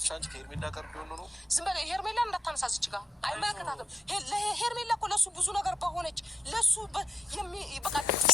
ፍላጎትሽ አንቺ ከሄርሜላ ጋር እንደሆነ ነው። ዝም በለ ሄርሜላ እንዳታነሳዝች ጋር አይመለከታትም። ሄርሜላ እኮ ለሱ ብዙ ነገር በሆነች ለሱ በቃ።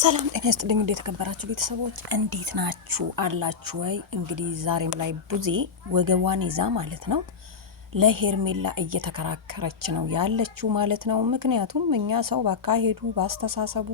ሰላም ጤና ይስጥልኝ። እንዴት ተከበራችሁ ቤተሰቦች እንዴት ናችሁ አላችሁ ወይ? እንግዲህ ዛሬም ላይ ቡዜ ወገቧን ይዛ ማለት ነው ለሄርሜላ እየተከራከረች ነው ያለችው ማለት ነው። ምክንያቱም እኛ ሰው ባካሄዱ ባስተሳሰቡ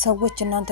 ሰዎች እናንተ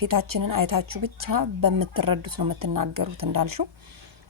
ፊታችንን አይታችሁ ብቻ በምትረዱት ነው የምትናገሩት እንዳልሽው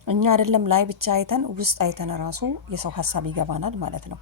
እኛ አይደለም ላይ ብቻ አይተን ውስጥ አይተን ራሱ የሰው ሀሳብ ይገባናል ማለት ነው።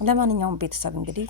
ለማንኛውም ቤተሰብ እንግዲህ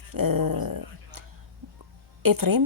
ኤፍሬም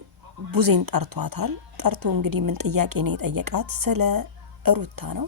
ቡዜን ጠርቷታል። ጠርቶ እንግዲህ ምን ጥያቄ ነው የጠየቃት? ስለ ሩታ ነው።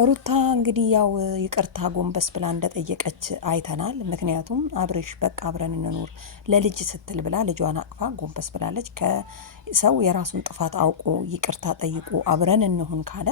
ሩታ እንግዲህ ያው ይቅርታ ጎንበስ ብላ እንደጠየቀች አይተናል። ምክንያቱም አብርሽ በቃ አብረን እንኑር ለልጅ ስትል ብላ ልጇን አቅፋ ጎንበስ ብላለች። ከሰው የራሱን ጥፋት አውቆ ይቅርታ ጠይቆ አብረን እንሁን ካለ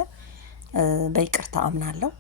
በይቅርታ አምናለሁ።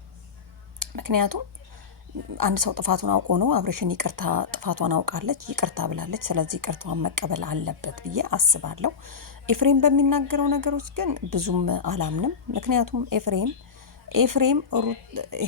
ምክንያቱም አንድ ሰው ጥፋቱን አውቆ ነው አብርሽን ይቅርታ ጥፋቷን አውቃለች ይቅርታ ብላለች። ስለዚህ ይቅርታዋን መቀበል አለበት ብዬ አስባለሁ። ኤፍሬም በሚናገረው ነገሮች ግን ብዙም አላምንም። ምክንያቱም ኤፍሬም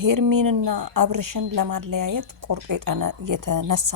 ሄርሜንና አብርሽን ለማለያየት ቆርጦ የተነሳ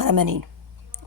አረመኔ ነው።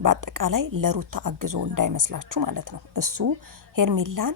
በአጠቃላይ ለሩታ አግዞ እንዳይመስላችሁ ማለት ነው። እሱ ሄርሜላን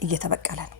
እየተበቀለ ነው።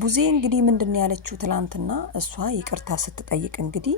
ቡዜ እንግዲህ ምንድን ያለችው ትላንትና እሷ ይቅርታ ስትጠይቅ እንግዲህ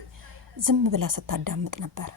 ዝም ብላ ስታዳምጥ ነበር።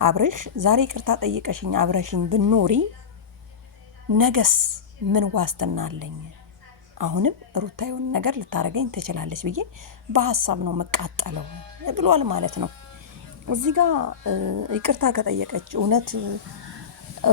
አብርሽ ዛሬ ይቅርታ ጠይቀሽኝ አብረሽኝ ብኖሪ ነገስ ምን ዋስትና አለኝ? አሁንም ሩታ የሆነ ነገር ልታረገኝ ትችላለች ብዬ በሀሳብ ነው መቃጠለው ብሏል ማለት ነው። እዚህ ጋር ይቅርታ ከጠየቀች እውነት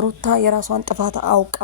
ሩታ የራሷን ጥፋት አውቃ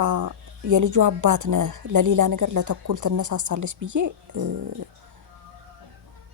የልጁ አባት ነህ ለሌላ ነገር ለተኩል ትነሳሳለች ብዬ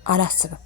አላስብም።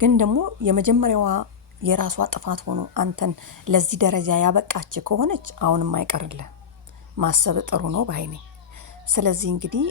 ግን ደግሞ የመጀመሪያዋ የራሷ ጥፋት ሆኖ አንተን ለዚህ ደረጃ ያበቃች ከሆነች አሁንም አይቀርልህ ማሰብ ጥሩ ነው ባይኔ። ስለዚህ እንግዲህ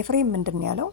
ኤፍሬም ምንድን ያለው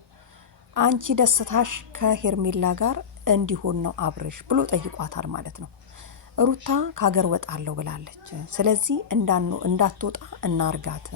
አንቺ ደስታሽ ከሄርሜላ ጋር እንዲሆን ነው አብርሽ ብሎ ጠይቋታል ማለት ነው። ሩታ ከሀገር ወጣለሁ ብላለች። ስለዚህ እንዳትወጣ እናርጋት፣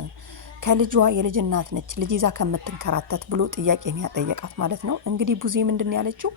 ከልጇ የልጅ እናት ነች ልጅ ይዛ ከምትንከራተት ብሎ ጥያቄ ነው ያጠየቃት ማለት ነው። እንግዲህ ቡዜ ምንድን ያለችው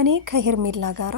እኔ ከሄርሜላ ጋራ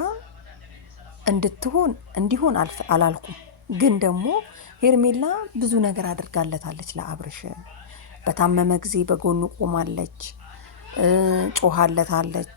እንዲሆን አላልኩም፣ ግን ደግሞ ሄርሜላ ብዙ ነገር አድርጋለታለች ለአብርሽ። በታመመ ጊዜ በጎኑ ቆማለች፣ ጮሃለታለች፣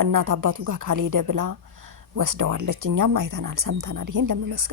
እናት አባቱ ጋር ካልሄደ ብላ ወስደዋለች። እኛም አይተናል ሰምተናል። ይሄን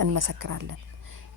እንመሰክራለን።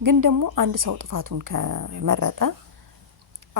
ግን ደግሞ አንድ ሰው ጥፋቱን ከመረጠ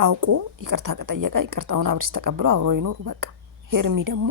አውቆ ይቅርታ ከጠየቀ ይቅርታውን አብርሽ ተቀብሎ አብሮ ይኖሩ በቃ። ሄርሚ ደግሞ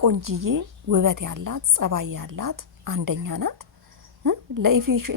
ቆንጅዬ ውበት ያላት ጸባይ ያላት አንደኛ ናት።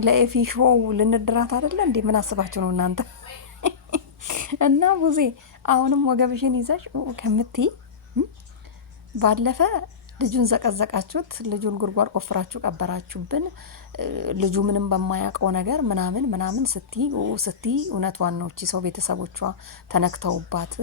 ለኤፊ ሾው ልንድራት አይደለ እንዴ? ምን አስባችሁ ነው እናንተ? እና ቡዜ አሁንም ወገብሽን ይዘሽ ከምትይ ባለፈ ልጁን ዘቀዘቃችሁት፣ ልጁን ጉድጓድ ቆፍራችሁ ቀበራችሁብን፣ ልጁ ምንም በማያውቀው ነገር ምናምን ስትይ እውነቷን ነው። እቺ ሰው ቤተሰቦቿ ተነክተውባት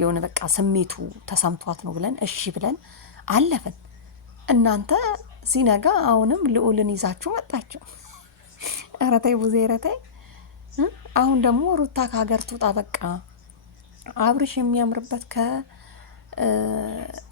የሆነ በቃ ስሜቱ ተሰምቷት ነው ብለን እሺ ብለን አለፍን። እናንተ ሲነጋ አሁንም ልዑልን ይዛችሁ መጣችሁ። ኧረ ተይ ቡዜ ኧረ ተይ። አሁን ደግሞ ሩታ ከሀገር ትውጣ በቃ። አብርሽ የሚያምርበት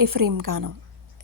ኤፍሬም ጋር ነው።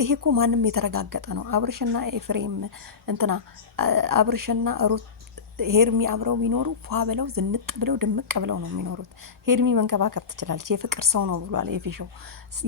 ይሄ እኮ ማንም የተረጋገጠ ነው። አብርሽና ኤፍሬም አብርሽና ሄርሚ አብረው ቢኖሩ ፏ ብለው ዝንጥ ብለው ድምቅ ብለው ነው የሚኖሩት። ሄርሚ መንከባከብ ትችላለች። የፍቅር ሰው ነው ብሏል ኤፊሾው።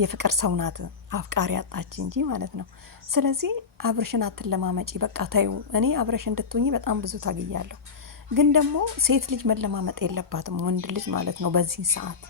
የፍቅር ሰው ናት፣ አፍቃሪ አጣች እንጂ ማለት ነው። ስለዚህ አብርሽን አትለማመጪ በቃ ታዩ። እኔ አብርሽ እንድትሆኚ በጣም ብዙ ታግያለሁ። ግን ደግሞ ሴት ልጅ መለማመጥ የለባትም ወንድ ልጅ ማለት ነው። በዚህ ሰዓት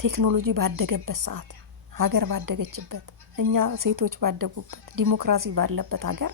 ቴክኖሎጂ ባደገበት ሰዓት፣ ሀገር ባደገችበት፣ እኛ ሴቶች ባደጉበት፣ ዲሞክራሲ ባለበት ሀገር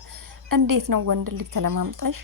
እንዴት ነው ወንድ ልጅ ተለማምጠሽ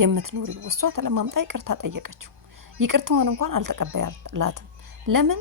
የምትኖሪ? እሷ ተለማምጣ ይቅርታ ጠየቀችው። ይቅርታዋን እንኳን አልተቀበላትም። ለምን?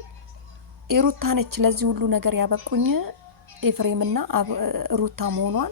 ሩታ ነች ለዚህ ሁሉ ነገር ያበቁኝ ኤፍሬምና ሩታ መሆኗን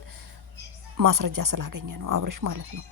ማስረጃ ስላገኘ ነው አብርሽ ማለት ነው።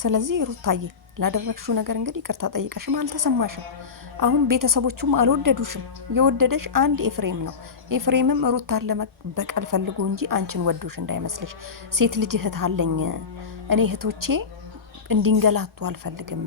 ስለዚህ ሩታዬ ላደረግሽው ነገር እንግዲህ ይቅርታ ጠይቀሽም አልተሰማሽም። አሁን ቤተሰቦቹም አልወደዱሽም። የወደደሽ አንድ ኤፍሬም ነው። ኤፍሬምም ሩታን ለመበቀል ፈልጎ እንጂ አንቺን ወዶሽ እንዳይመስልሽ። ሴት ልጅ እህት አለኝ እኔ እህቶቼ እንዲንገላቱ አልፈልግም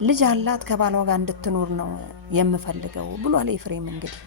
ልጅ አላት ከባሏ ጋር እንድትኖር ነው የምፈልገው ብሏል ኤፍሬም። እንግዲህ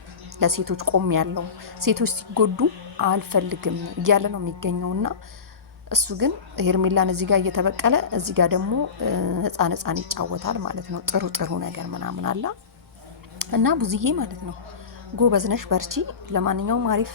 ለሴቶች ቆም ያለው ሴቶች ሲጎዱ አልፈልግም እያለ ነው የሚገኘውና እሱ ግን ሄርሜላን እዚህ ጋር እየተበቀለ እዚህ ጋር ደግሞ ህፃን ይጫወታል ማለት ነው። ጥሩ ነገር ምናምን አላ እና ቡዝዬ ማለት ነው ጎበዝ ነሽ፣ በርቺ። ለማንኛውም አሪፍ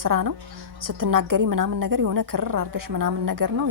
ስራ ነው ስትናገሪ ምናምን ነገር የሆነ ክርር አድርገሽ ምናምን ነገር ነው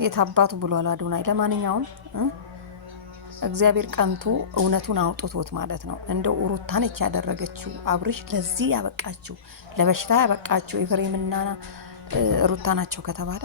የታባቱ ብሏል አዶናይ። ለማንኛውም እግዚአብሔር ቀንቶ እውነቱን አውጥቶት ማለት ነው። እንደው ሩታ ነች ያደረገችው አብርሽ ለዚህ ያበቃችው ለበሽታ ያበቃችው ኤፍሬምና ሩታ ናቸው ከተባለ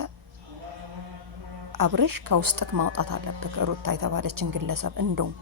አብርሽ ከውስጥክ ማውጣት አለብክ ሩታ የተባለችን ግለሰብ እንደውም።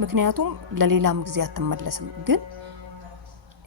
ምክንያቱም ለሌላም ጊዜ አትመለስም። ግን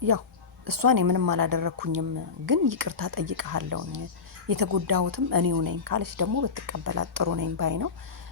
ያው እሷን የምንም አላደረኩኝም ግን ይቅርታ ጠይቀሃለሁ የተጎዳሁትም እኔው ነኝ ካለች ደግሞ ብትቀበላት ጥሩ ነኝ ባይ ነው።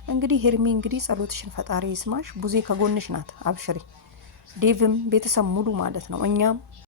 እንግዲህ ሄርሜ እንግዲህ ጸሎትሽን ፈጣሪ ይስማሽ። ቡዜ ከጎንሽ ናት፣ አብሽሪ። ዴቭም ቤተሰብ ሙሉ ማለት ነው እኛም